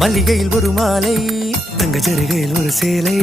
மல்லிகையில் ஒரு மாலை தங்க ஜரிகையில் ஒரு சேலை.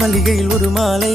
மல்லிகையில் ஒரு மாலை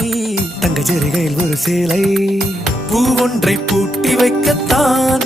தங்க ஜரிகையில் ஒரு சேலை. பூ ஒன்றை பூட்டி வைக்கத்தான்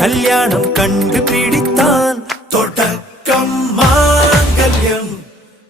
கல்யாணம் கண்டு பிடித்தான். தொடக்கம் மாங்கல்யம்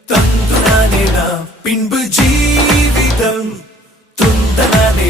தந்து நானே நாம் பின்பு ஜீவிதம் துந்த நானே.